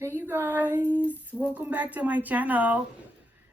Hey you guys, welcome back to my channel.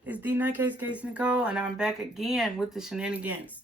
It's TheNutCase, Case Nicole, and I'm back again with the shenanigans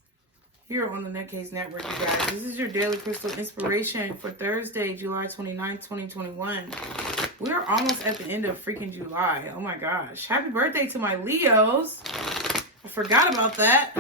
here on the Nutcase Network, you guys. This is your daily crystal inspiration for Thursday, July 29th, 2021. We are almost at the end of freaking July. Oh my gosh. Happy birthday to my Leos. I forgot about that.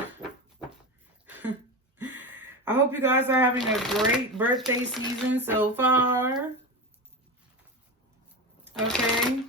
I hope you guys are having a great birthday season so far. Okay.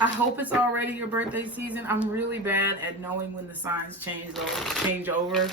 I hope it's already your birthday season. I'm really bad at knowing when the signs change over.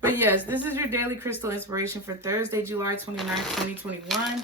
But yes, this is your daily crystal inspiration for Thursday, July 29th, 2021.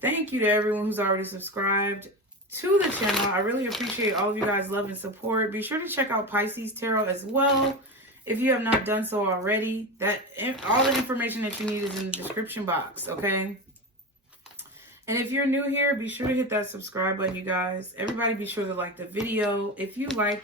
Thank you to everyone who's already subscribed to the channel. I really appreciate all of you guys' love and support. Be sure to check out Pisces Tarot as well if you have not done so already. All the information that you need is in the description box, okay? And if you're new here, be sure to hit that subscribe button, you guys. Everybody be sure to like the video if you like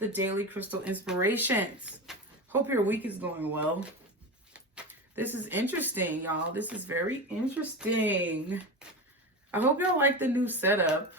the daily crystal inspirations. Hope your week is going well. This is interesting, y'all. This is very interesting. I hope y'all like the new setup.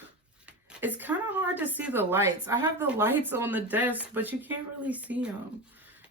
It's kind of hard to see the lights. I have the lights on the desk, but you can't really see them.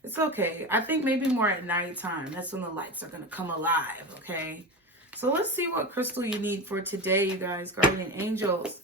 It's okay. I think maybe more at nighttime. That's when the lights are going to come alive, okay? So let's see what crystal you need for today, you guys. Guardian angels,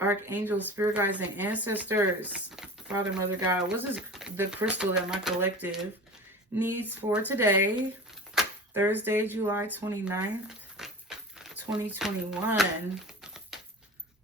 archangels, spirit guides, and ancestors. Father, Mother, God. What is the crystal that my collective needs for today? Thursday, July 29th, 2021.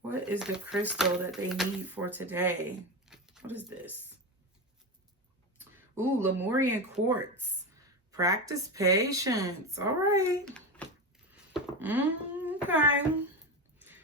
What is the crystal that they need for today? What is this? Ooh, Lemurian quartz. Practice patience. All right. Okay.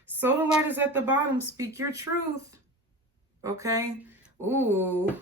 Solar light is at the bottom. Speak your truth. Okay. Ooh.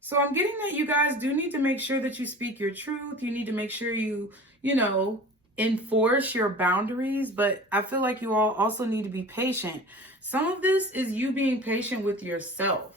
So I'm getting that you guys do need to make sure that you speak your truth. You need to make sure you enforce your boundaries. But I feel like you all also need to be patient. Some of this is you being patient with yourself,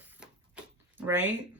right?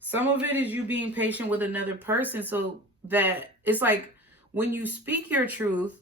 Some of it is you being patient with another person, so that it's like when you speak your truth,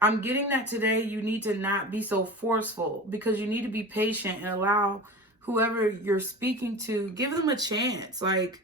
I'm getting that today you need to not be so forceful, because you need to be patient and allow whoever you're speaking to, give them a chance. Like,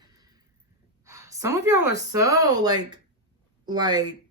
some of y'all are so like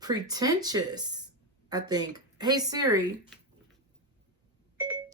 pretentious, I think. Hey Siri,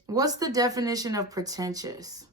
what's the definition of pretentious?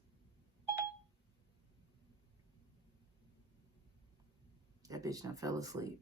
That bitch done fell asleep.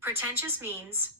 Pretentious means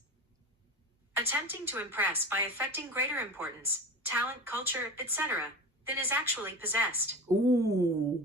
attempting to impress by affecting greater importance, talent, culture, etc. than is actually possessed. Ooh.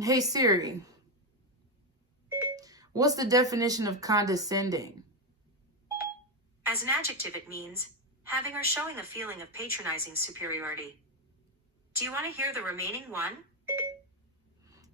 Hey Siri, what's the definition of condescending? As an adjective, it means having or showing a feeling of patronizing superiority. Do you want to hear the remaining one?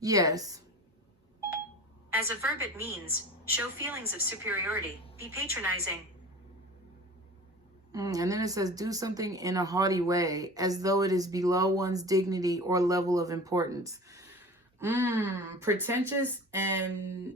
Yes. As a verb, it means show feelings of superiority, be patronizing. And then it says do something in a haughty way, as though it is below one's dignity or level of importance. Pretentious and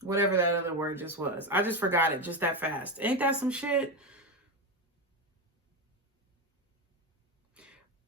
whatever that other word just was. I just forgot it just that fast. Ain't that some shit?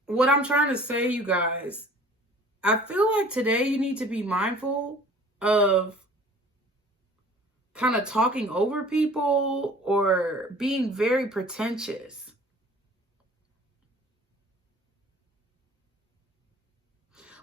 What I'm trying to say, you guys, I feel like today you need to be mindful of kind of talking over people or being very pretentious.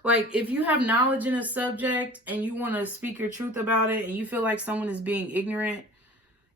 Like, if you have knowledge in a subject and you want to speak your truth about it and you feel like someone is being ignorant,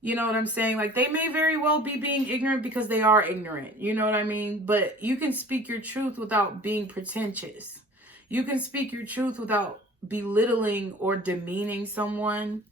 you know what I'm saying? Like, they may very well be being ignorant because they are ignorant. You know what I mean? But you can speak your truth without being pretentious. You can speak your truth without belittling or demeaning someone.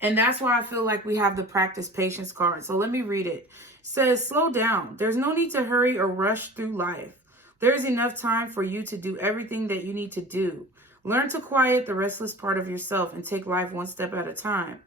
And that's why I feel like we have the practice patience card. So let me read it. It says, slow down. There's no need to hurry or rush through life. There's enough time for you to do everything that you need to do. Learn to quiet the restless part of yourself and take life one step at a time.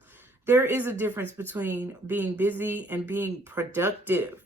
There is a difference between being busy and being productive.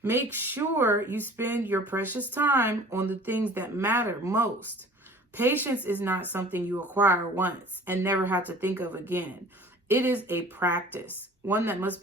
Make sure you spend your precious time on the things that matter most. Patience is not something you acquire once and never have to think of again. It is a practice, one that must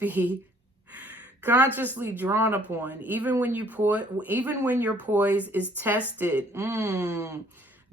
be consciously drawn upon, even when your poise is tested.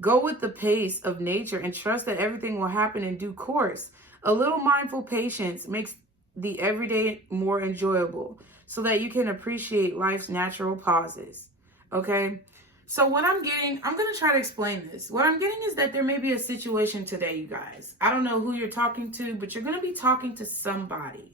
Go with the pace of nature and trust that everything will happen in due course. A little mindful patience makes the everyday more enjoyable so that you can appreciate life's natural pauses. Okay? So what I'm getting, I'm going to try to explain this. What I'm getting is that there may be a situation today, you guys. I don't know who you're talking to, but you're going to be talking to somebody.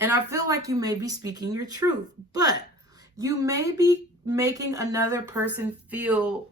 And I feel like you may be speaking your truth, but you may be making another person feel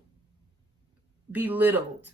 belittled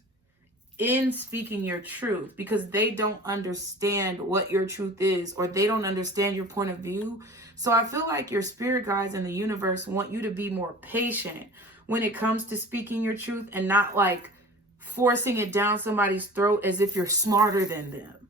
in speaking your truth because they don't understand what your truth is, or they don't understand your point of view. So I feel like your spirit guides in the universe want you to be more patient when it comes to speaking your truth, and not like forcing it down somebody's throat as if you're smarter than them.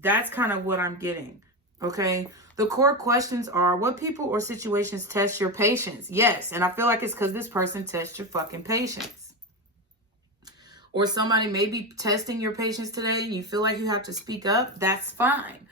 That's kind of what I'm getting. Okay. The core questions are, what people or situations test your patience? Yes. And I feel like it's because this person tests your fucking patience. Or somebody may be testing your patience today and you feel like you have to speak up. That's fine.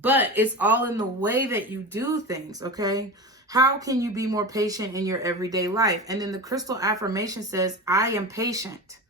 But it's all in the way that you do things. Okay. How can you be more patient in your everyday life? And then the crystal affirmation says, I am patient.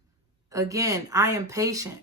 Again, I am patient.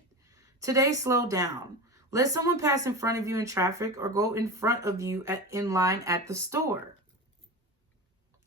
Today, slow down. Let someone pass in front of you in traffic or go in front of you in line at the store.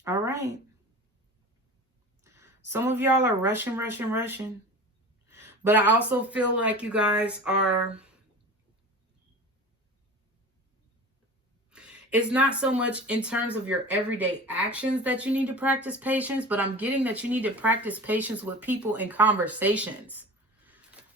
All right. Some of y'all are rushing. But I also feel like you guys are... It's not so much in terms of your everyday actions that you need to practice patience, but I'm getting that you need to practice patience with people in conversations.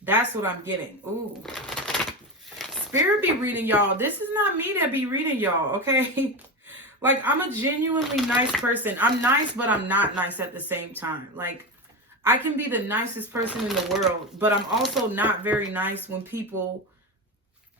That's what I'm getting. Ooh. Spirit be reading y'all. This is not me that be reading y'all, okay? Like, I'm a genuinely nice person. I'm nice, but I'm not nice at the same time. Like, I can be the nicest person in the world, but I'm also not very nice when people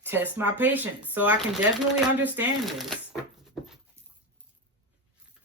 test my patience. So I can definitely understand this.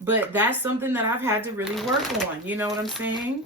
But that's something that I've had to really work on. You know what I'm saying?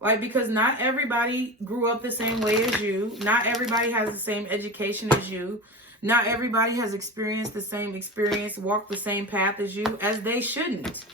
Like, because not everybody grew up the same way as you. Not everybody has the same education as you. Not everybody has experienced the same experience, walked the same path as you, as they shouldn't.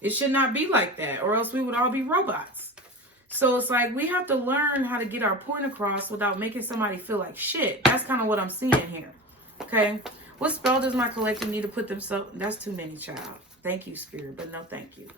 It should not be like that, or else we would all be robots. So it's like we have to learn how to get our point across without making somebody feel like shit. That's kind of what I'm seeing here. Okay. What spell does my collective need to put themselves... That's too many, child. Thank you, Spirit, but no thank you.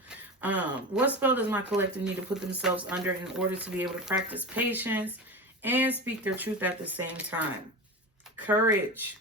What spell does my collective need to put themselves under in order to be able to practice patience and speak their truth at the same time? Courage.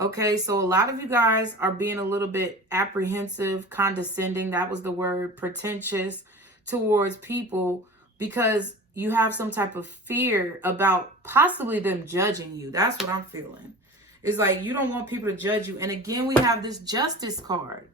Okay, so a lot of you guys are being a little bit apprehensive, condescending. That was the word, pretentious towards people because you have some type of fear about possibly them judging you. That's what I'm feeling. It's like you don't want people to judge you. And again, we have this justice card,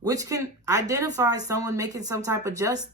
which can identify someone making some type of justice,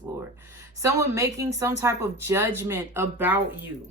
Lord. Someone making some type of judgment about you.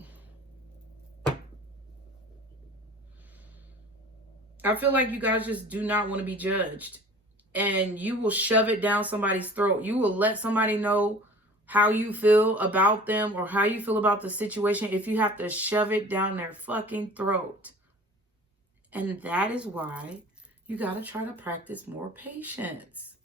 I feel like you guys just do not want to be judged. And you will shove it down somebody's throat. You will let somebody know how you feel about them or how you feel about the situation if you have to shove it down their fucking throat. And that is why you got to try to practice more patience.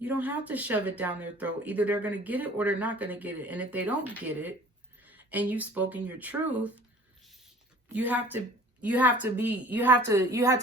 You don't have to shove it down their throat. Either they're going to get it or they're not going to get it. And if they don't get it and you've spoken your truth, you have to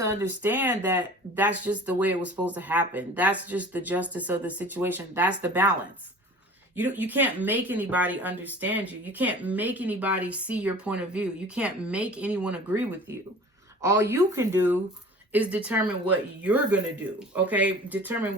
understand that that's just the way it was supposed to happen. That's just the justice of the situation. That's the balance. You can't make anybody understand you. You can't make anybody see your point of view. You can't make anyone agree with you. All you can do is determine what you're going to do. Okay? Determine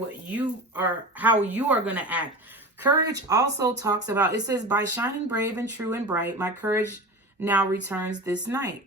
how you are going to act. Courage also talks about, it says, by shining brave and true and bright, my courage now returns this night.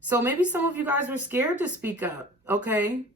So maybe some of you guys were scared to speak up, okay?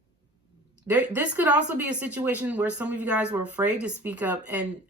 This could also be a situation where some of you guys were afraid to speak up, and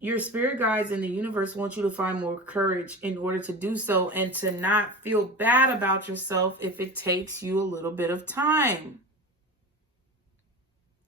your spirit guides in the universe want you to find more courage in order to do so and to not feel bad about yourself if it takes you a little bit of time.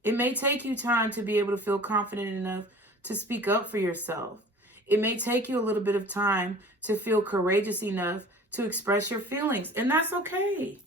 It may take you time to be able to feel confident enough to speak up for yourself. It may take you a little bit of time to feel courageous enough to express your feelings, and that's okay.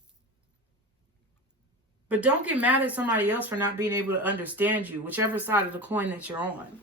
But don't get mad at somebody else for not being able to understand you, whichever side of the coin that you're on.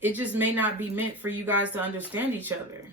It just may not be meant for you guys to understand each other.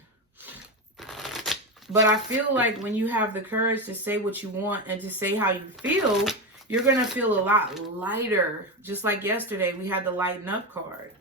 But I feel like when you have the courage to say what you want and to say how you feel, you're going to feel a lot lighter. Just like yesterday, we had the lighten up card.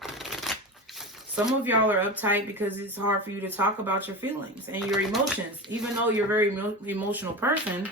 Some of y'all are uptight because it's hard for you to talk about your feelings and your emotions. Even though you're a very emotional person,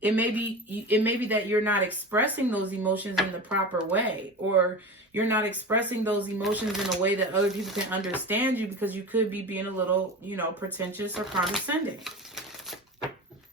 it may be that you're not expressing those emotions in the proper way, or you're not expressing those emotions in a way that other people can understand you, because you could be being a little, pretentious or condescending.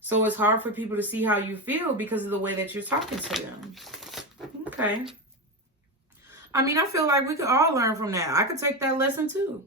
So it's hard for people to see how you feel because of the way that you're talking to them. Okay. I mean, I feel like we could all learn from that. I could take that lesson too.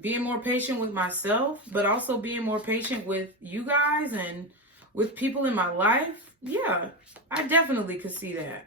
Being more patient with myself, but also being more patient with you guys and with people in my life. Yeah, I definitely could see that.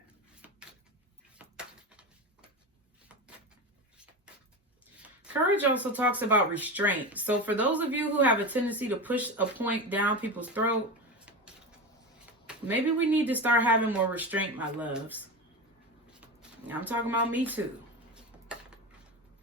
Courage also talks about restraint. So for those of you who have a tendency to push a point down people's throat, maybe we need to start having more restraint, my loves. I'm talking about me too.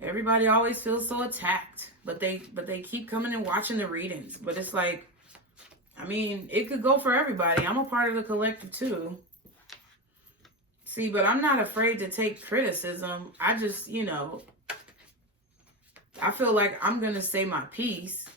Everybody always feels so attacked, but they keep coming and watching the readings. But it's like, I mean, it could go for everybody. I'm a part of the collective too. See, but I'm not afraid to take criticism. I just, I feel like I'm going to say my piece,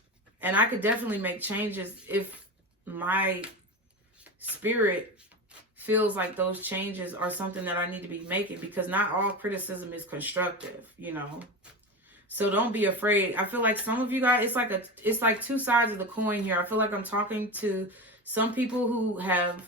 and I could definitely make changes if my spirit feels like those changes are something that I need to be making, because not all criticism is constructive, So don't be afraid. I feel like some of you guys, it's like two sides of the coin here. I feel like I'm talking to some people who have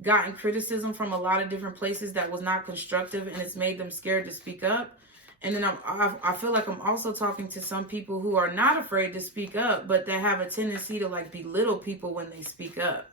gotten criticism from a lot of different places that was not constructive, and it's made them scared to speak up. And then I feel like I'm also talking to some people who are not afraid to speak up, but that have a tendency to belittle people when they speak up.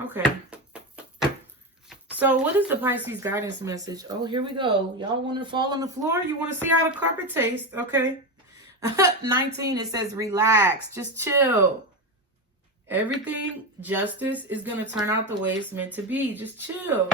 Okay. So what is the Pisces guidance message? Oh, here we go. Y'all want to fall on the floor? You want to see how the carpet tastes? Okay. 19, it says relax. Just chill. Everything, justice, is going to turn out the way it's meant to be. Just chill.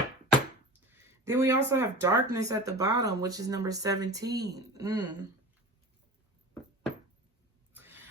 Then we also have darkness at the bottom, which is number 17.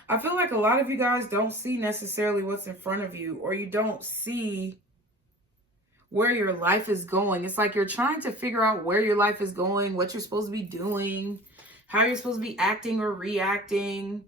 I feel like a lot of you guys don't see necessarily what's in front of you, or you don't see where your life is going. It's like you're trying to figure out where your life is going, what you're supposed to be doing, how you're supposed to be acting or reacting.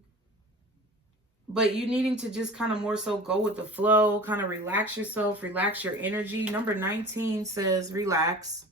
But you needing to just kind of more so go with the flow, kind of relax yourself, relax your energy. Number 19 says relax.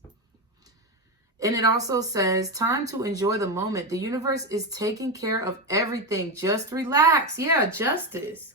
And it also says time to enjoy the moment. The universe is taking care of everything. Just relax. Yeah, justice.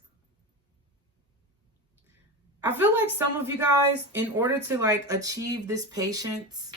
I feel like some of you guys, in order to achieve this patience,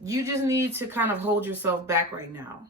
you just need to kind of hold yourself back right now.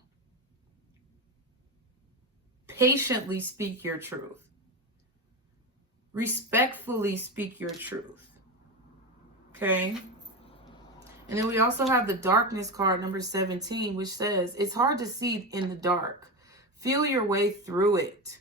Patiently speak your truth. Respectfully speak your truth. Okay? And then we also have the darkness card, number 17, which says, it's hard to see in the dark. Feel your way through it.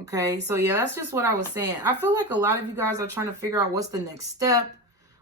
Okay, so yeah, that's just what I was saying. I feel like a lot of you guys are trying to figure out what's the next step,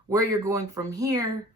where you're going from here.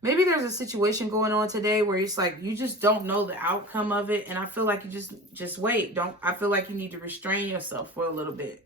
Maybe there's a situation going on today where it's like you just don't know the outcome of it, and I feel like you just wait. I feel like you need to restrain yourself for a little bit.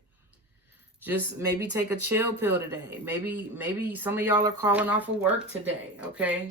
Just maybe take a chill pill today. Maybe some of y'all are calling off of work today, okay?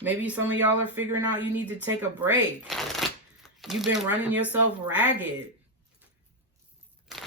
Maybe some of y'all are figuring out you need to take a break. You've been running yourself ragged.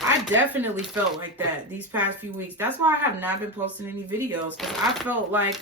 I definitely felt like that these past few weeks. That's why I have not been posting any videos, because I felt like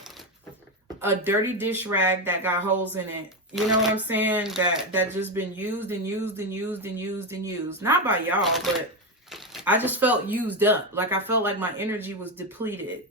a dirty dish rag that got holes in it. You know what I'm saying? That just been used and used and used and used and used. Not by y'all, but I just felt used up. Like I felt like my energy was depleted.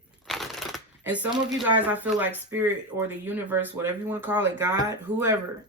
And some of you guys, I feel like spirit or the universe, whatever you want to call it, God, whoever.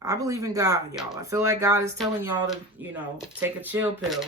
I believe in God, y'all. I feel like God is telling y'all to, take a chill pill.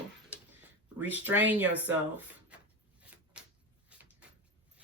Restrain yourself.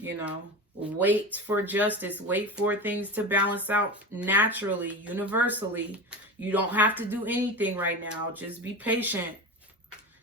You know, wait for justice, wait for things to balance out naturally, universally. You don't have to do anything right now. Just be patient.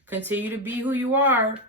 Continue to be who you are,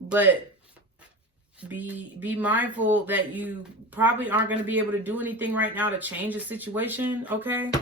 but be mindful that you probably aren't going to be able to do anything right now to change the situation, okay?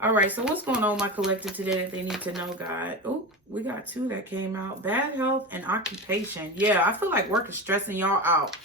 All right, so what's going on with my collective today that they need to know, God? Oh, we got 2 that came out. Bad health and occupation. Yeah, I feel like work is stressing y'all out.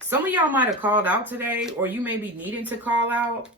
Some of y'all might have called out today, or you may be needing to call out.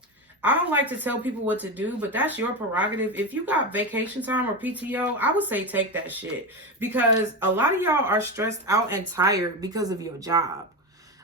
I don't like to tell people what to do, but that's your prerogative. If you got vacation time or PTO, I would say take that shit. Because a lot of y'all are stressed out and tired because of your job.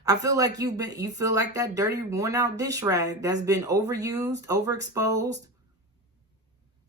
I feel like you feel like that dirty, worn out dish rag that's been overused, overexposed.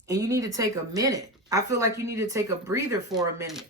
And you need to take a minute. I feel like you need to take a breather for a minute.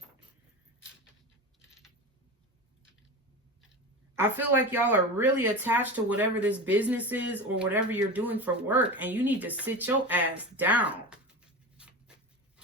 I feel like y'all are really attached to whatever this business is or whatever you're doing for work. And you need to sit your ass down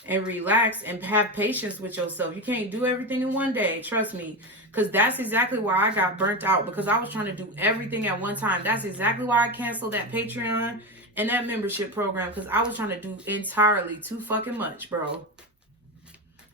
and relax and have patience with yourself. You can't do everything in one day. Trust me. Because that's exactly why I got burnt out. Because I was trying to do everything at one time. That's exactly why I canceled that Patreon and that membership program. Because I was trying to do entirely too fucking much, bro.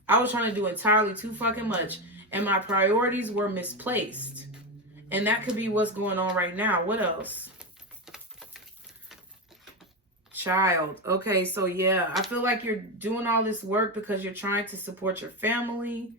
I was trying to do entirely too fucking much. And my priorities were misplaced. And that could be what's going on right now. What else? Child. Okay, so yeah, I feel like you're doing all this work because you're trying to support your family.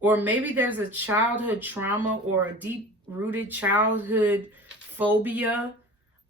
Or maybe there's a childhood trauma or a deep-rooted childhood phobia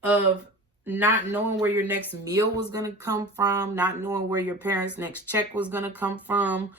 of not knowing where your next meal was going to come from, not knowing where your parents' next check was going to come from,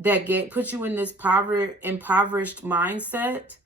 that put you in this impoverished mindset.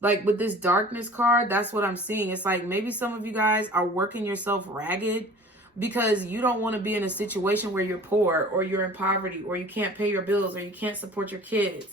Like with this darkness card, that's what I'm seeing. It's like maybe some of you guys are working yourself ragged because you don't want to be in a situation where you're poor or you're in poverty or you can't pay your bills or you can't support your kids.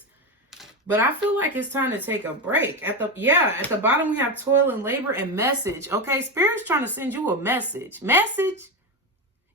But I feel like it's time to take a break. At the bottom we have toil and labor and message. Okay, Spirit's trying to send you a message. Message.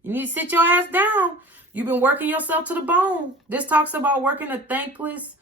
You need to sit your ass down. You've been working yourself to the bone. This talks about working a thankless,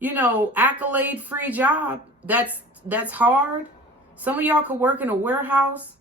accolade-free job. That's hard. Some of y'all could work in a warehouse.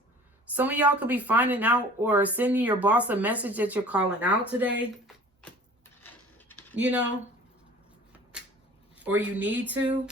Some of y'all could be finding out or sending your boss a message that you're calling out today. Or you need to.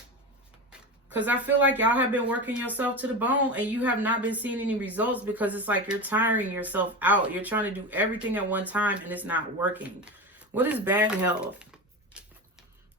Because I feel like y'all have been working yourself to the bone and you have not been seeing any results because it's like you're tiring yourself out. You're trying to do everything at one time and it's not working. What is bad health?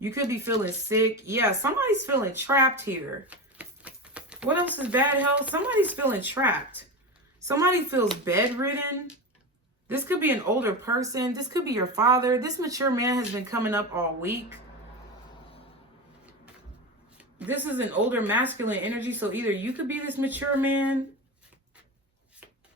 You could be feeling sick. Yeah, somebody's feeling trapped here. What else is bad health? Somebody's feeling trapped. Somebody feels bedridden. This could be an older person. This could be your father. This mature man has been coming up all week. This is an older masculine energy. So either you could be this mature man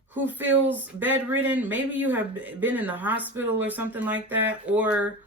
who feels bedridden. Maybe you have been in the hospital or something like that. Or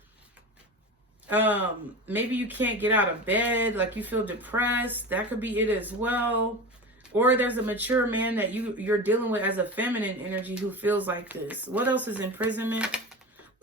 maybe you can't get out of bed, like you feel depressed. That could be it as well. Or there's a mature man that you're dealing with as a feminine energy who feels like this. What else is imprisonment?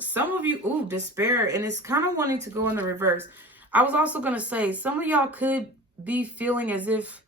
Some of you, despair, and it's kind of wanting to go in the reverse. I was also going to say, some of y'all could be feeling as if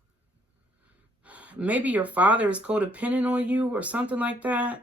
maybe your father is codependent on you or something like that.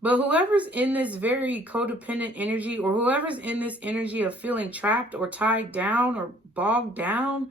But whoever's in this very codependent energy or whoever's in this energy of feeling trapped or tied down or bogged down,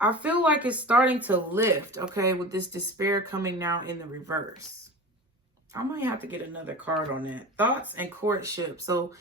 I feel like it's starting to lift, okay, with this despair coming now in the reverse. I might have to get another card on that. Thoughts and courtship. So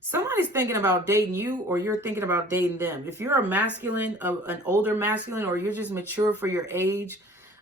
somebody's thinking about dating you or you're thinking about dating them. If you're a masculine, an older masculine, or you're just mature for your age,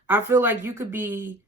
I feel like you could be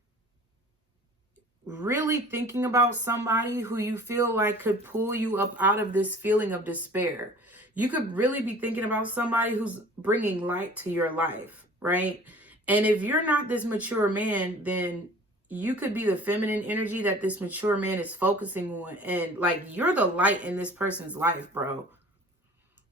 really thinking about somebody who you feel like could pull you up out of this feeling of despair. You could really be thinking about somebody who's bringing light to your life, right? And if you're not this mature man, then you could be the feminine energy that this mature man is focusing on. And like, you're the light in this person's life, bro.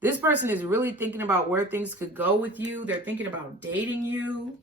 This person is really thinking about where things could go with you. They're thinking about dating you.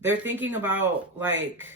They're thinking about like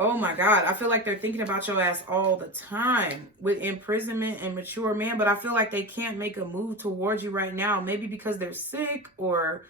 Oh my God. I feel like they're thinking about your ass all the time with imprisonment and mature man, but I feel like they can't make a move towards you right now. Maybe because they're sick, or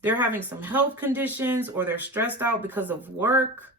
they're having some health conditions, or they're stressed out because of work.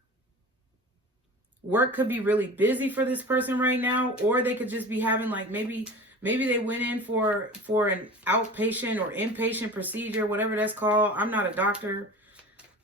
Work could be really busy for this person right now, or they could just be having like maybe they went in for an outpatient or inpatient procedure, whatever that's called. I'm not a doctor,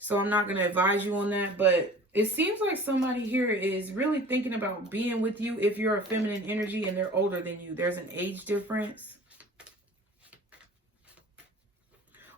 so I'm not going to advise you on that, but it seems like somebody here is really thinking about being with you if you're a feminine energy and they're older than you. There's an age difference.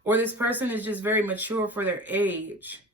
Or this person is just very mature for their age.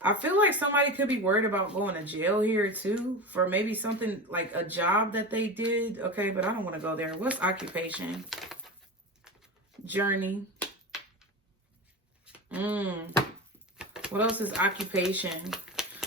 I feel like somebody could be worried about going to jail here too, for maybe something like a job that they did. Okay, but I don't want to go there. What's occupation? Journey. What else is occupation?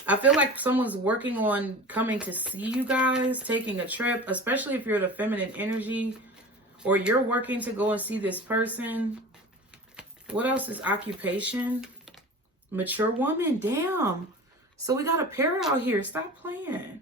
I feel like someone's working on coming to see you guys, taking a trip, especially if you're the feminine energy, or you're working to go and see this person. What else is occupation? Mature woman. Damn. So we got a pair out here. Stop playing.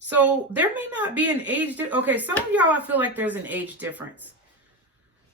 So there may not be an age okay, some of y'all, I feel like there's an age difference.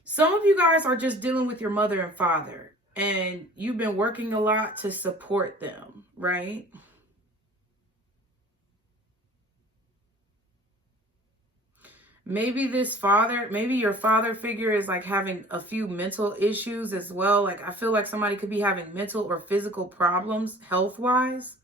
Some of you guys are just dealing with your mother and father, and you've been working a lot to support them, right? Maybe maybe your father figure is like having a few mental issues as well. Like, I feel like somebody could be having mental or physical problems health-wise.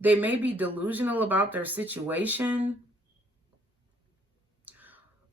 They may be delusional about their situation.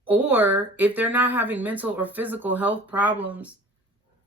Or if they're not having mental or physical health problems,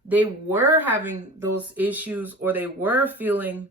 they were having those issues, or they were feeling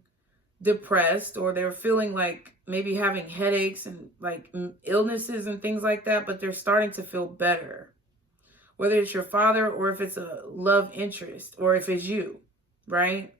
depressed, or they're feeling like maybe having headaches and like illnesses and things like that, but they're starting to feel better. Whether it's your father, or if it's a love interest, or if it's you, right?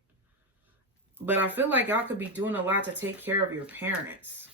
But I feel like y'all could be doing a lot to take care of your parents.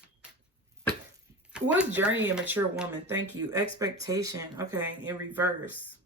What's journey and mature woman? Thank you. Expectation. Okay, in reverse.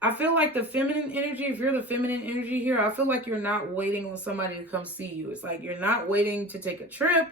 I feel like the feminine energy, if you're the feminine energy here, I feel like you're not waiting on somebody to come see you. It's like you're not waiting to take a trip,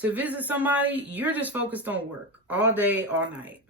to visit somebody. You're just focused on work all day, all night.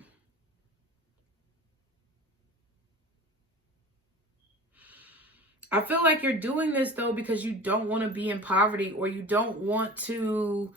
I feel like you're doing this, though, because you don't want to be in poverty, or you don't want to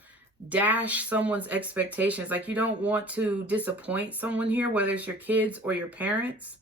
dash someone's expectations. Like, you don't want to disappoint someone here, whether it's your kids or your parents.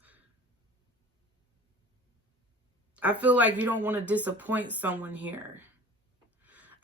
I feel like you don't want to disappoint someone here.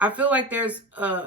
I feel like there's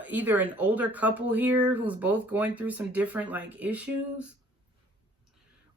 either an older couple here who's both going through some different like issues,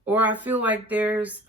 or I feel like there's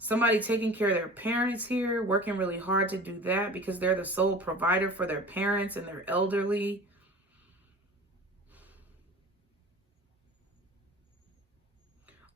somebody taking care of their parents here, working really hard to do that because they're the sole provider for their parents and they're elderly.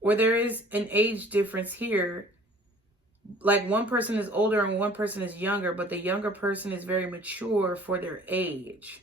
Or there is an age difference here. Like, one person is older and one person is younger, but the younger person is very mature for their age.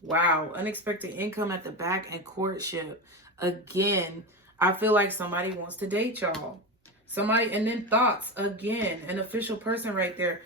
Wow. Unexpected income at the back and courtship. Again, I feel like somebody wants to date y'all. Somebody, and then thoughts. Again, an official person right there.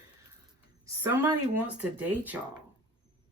Somebody wants to date y'all.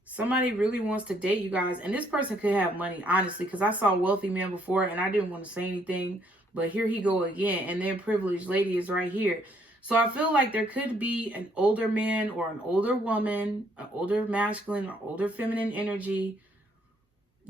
Somebody really wants to date you guys. And this person could have money, honestly, because I saw wealthy men before and I didn't want to say anything. But here he go again. And then privileged lady is right here. So I feel like there could be an older man or an older woman, an older masculine or older feminine energy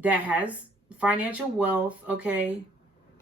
that has financial wealth, okay?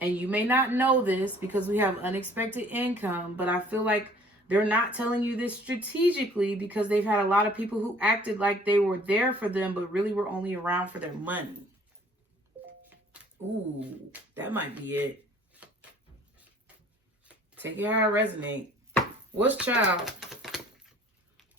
And you may not know this because we have unexpected income, but I feel like they're not telling you this strategically because they've had a lot of people who acted like they were there for them, but really were only around for their money. Ooh, that might be it. Take it how it resonates. What's child?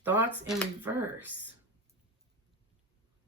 Thoughts in reverse.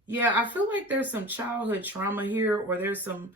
Yeah, I feel like there's some childhood trauma here, or there's some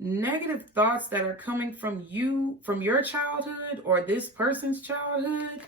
negative thoughts that are coming from you, from your childhood or this person's childhood.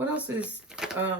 What else is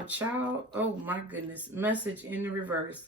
child? Oh my goodness. Message in the reverse.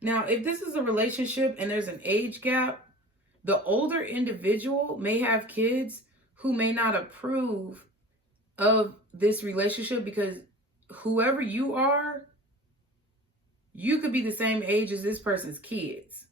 Now, if this is a relationship and there's an age gap, the older individual may have kids who may not approve of this relationship, because whoever you are, you could be the same age as this person's kids.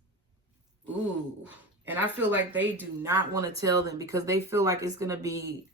Ooh. And I feel like they do not want to tell them because they feel like it's going to be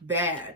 bad.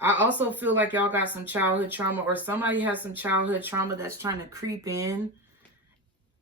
I also feel like y'all got some childhood trauma, or somebody has some childhood trauma that's trying to creep in.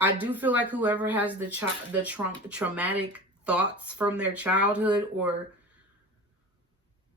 I do feel like whoever has the traumatic thoughts from their childhood, or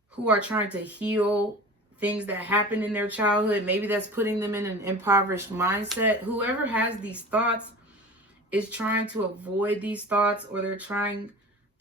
who are trying to heal things that happened in their childhood, maybe that's putting them in an impoverished mindset. Whoever has these thoughts is trying to avoid these thoughts, or they're trying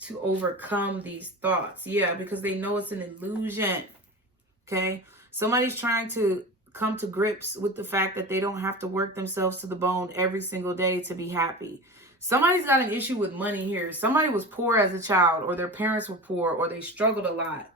to overcome these thoughts. Yeah, because they know it's an illusion. Okay? Somebody's trying to come to grips with the fact that they don't have to work themselves to the bone every single day to be happy. Somebody's got an issue with money here. Somebody was poor as a child, or their parents were poor, or they struggled a lot.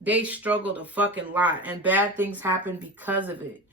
They struggled a fucking lot, and bad things happen because of it.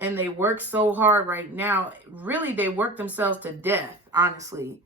And they work so hard right now. Really, they work themselves to death, honestly.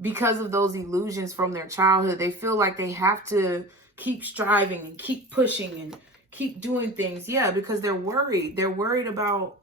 Because of those illusions from their childhood. They feel like they have to keep striving and keep pushing and keep doing things. Yeah, because they're worried. They're worried about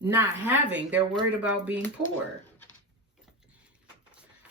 not having. They're worried about being poor.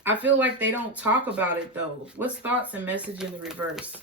I feel like they don't talk about it, though. What's thoughts and message in the reverse?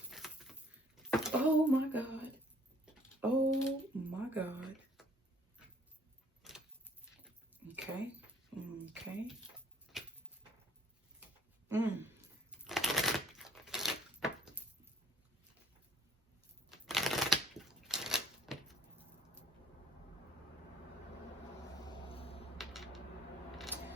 Oh, my God. Oh, my God. Okay. Okay.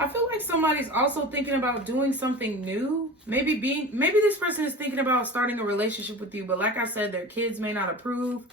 I feel like somebody's also thinking about doing something new. Maybe this person is thinking about starting a relationship with you, but like I said, their kids may not approve,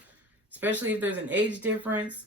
especially if there's an age difference,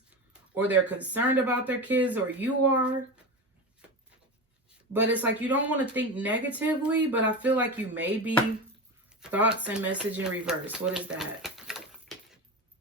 or they're concerned about their kids, or you are. But it's like you don't want to think negatively, but I feel like you may be. Thoughts and message in reverse. What is that?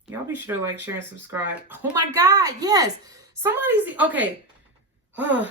Y'all be sure to like, share, and subscribe. Oh my God, yes. Somebody's, okay. All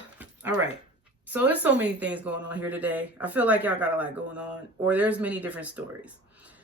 right. So there's so many things going on here today. I feel like y'all got a lot going on, or there's many different stories.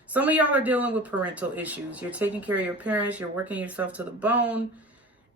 Some of y'all are dealing with parental issues. You're taking care of your parents. You're working yourself to the bone.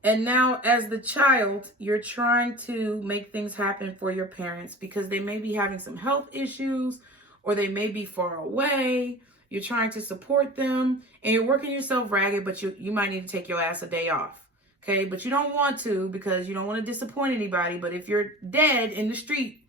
And now as the child, you're trying to make things happen for your parents because they may be having some health issues, or they may be far away. You're trying to support them, and you're working yourself ragged, but you might need to take your ass a day off. Okay, but you don't want to because you don't want to disappoint anybody. But if you're dead in the street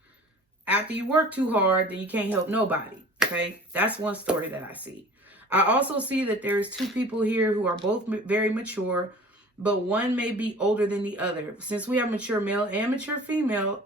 after you work too hard, then you can't help nobody. Okay, that's one story that I see. I also see that there's two people here who are both very mature, but one may be older than the other. Since we have mature male and mature female,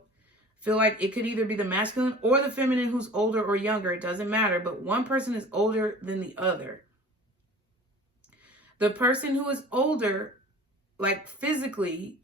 feel like it could either be the masculine or the feminine who's older or younger. It doesn't matter, but one person is older than the other. The person who is older, like physically,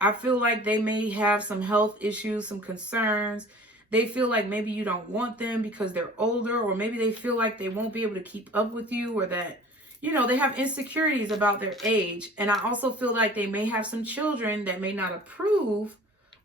I feel like they may have some health issues, some concerns. They feel like maybe you don't want them because they're older, or maybe they feel like they won't be able to keep up with you, or that, you know, they have insecurities about their age. And I also feel like they may have some children that may not approve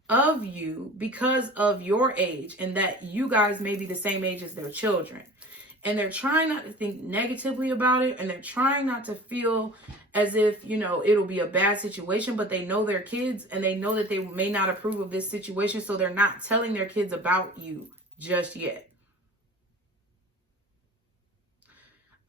of you because of your age, and that you guys may be the same age as their children. And they're trying not to think negatively about it, and they're trying not to feel as if, you know, it'll be a bad situation, but they know their kids, and they know that they may not approve of this situation, so they're not telling their kids about you just yet.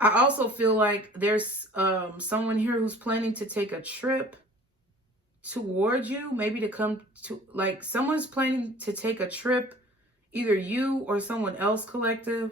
I also feel like there's someone here who's planning to take a trip towards you, maybe to come to, like, someone's planning to take a trip, either you or someone else collective.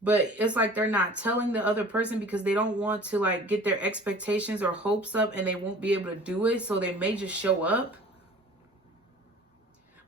But it's like they're not telling the other person because they don't want to, like, get their expectations or hopes up, and they won't be able to do it. So they may just show up.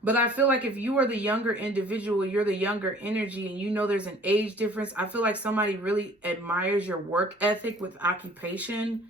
But I feel like if you are the younger individual, you're the younger energy, and you know there's an age difference, I feel like somebody really admires your work ethic with occupation.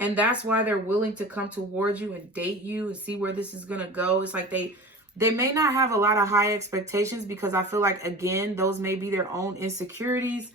And that's why they're willing to come towards you and date you and see where this is going to go. It's like they They may not have a lot of high expectations because I feel like, again, those may be their own insecurities.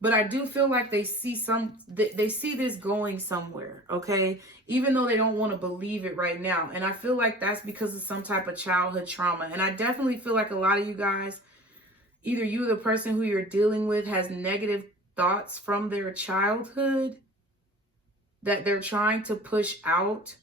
But I do feel like they see they see this going somewhere, okay? Even though they don't want to believe it right now. And I feel like that's because of some type of childhood trauma. And I definitely feel like a lot of you guys, either you or the person who you're dealing with has negative thoughts from their childhood that they're trying to push out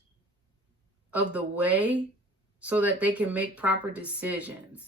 of the way so that they can make proper decisions.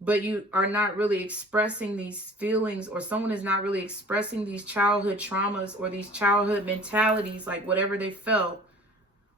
But you are not really expressing these feelings, or someone is not really expressing these childhood traumas or these childhood mentalities, like whatever they felt,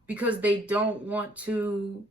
because they don't want to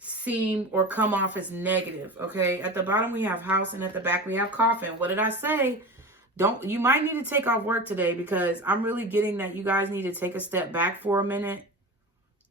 seem or come off as negative, okay? At the bottom we have house, and at the back we have coffin. What did I say? You might need to take off work today, because I'm really getting that you guys need to take a step back for a minute,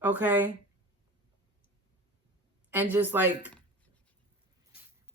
okay? And just like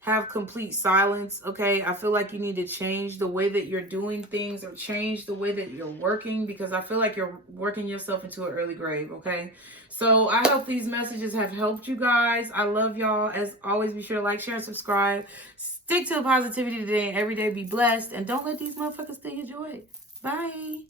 have complete silence, okay? I feel like you need to change the way that you're doing things, or change the way that you're working, because I feel like you're working yourself into an early grave, okay? So I hope these messages have helped you guys. I love y'all. As always, be sure to like, share, and subscribe. Stick to the positivity today and every day. Be blessed. And don't let these motherfuckers steal your joy. Bye.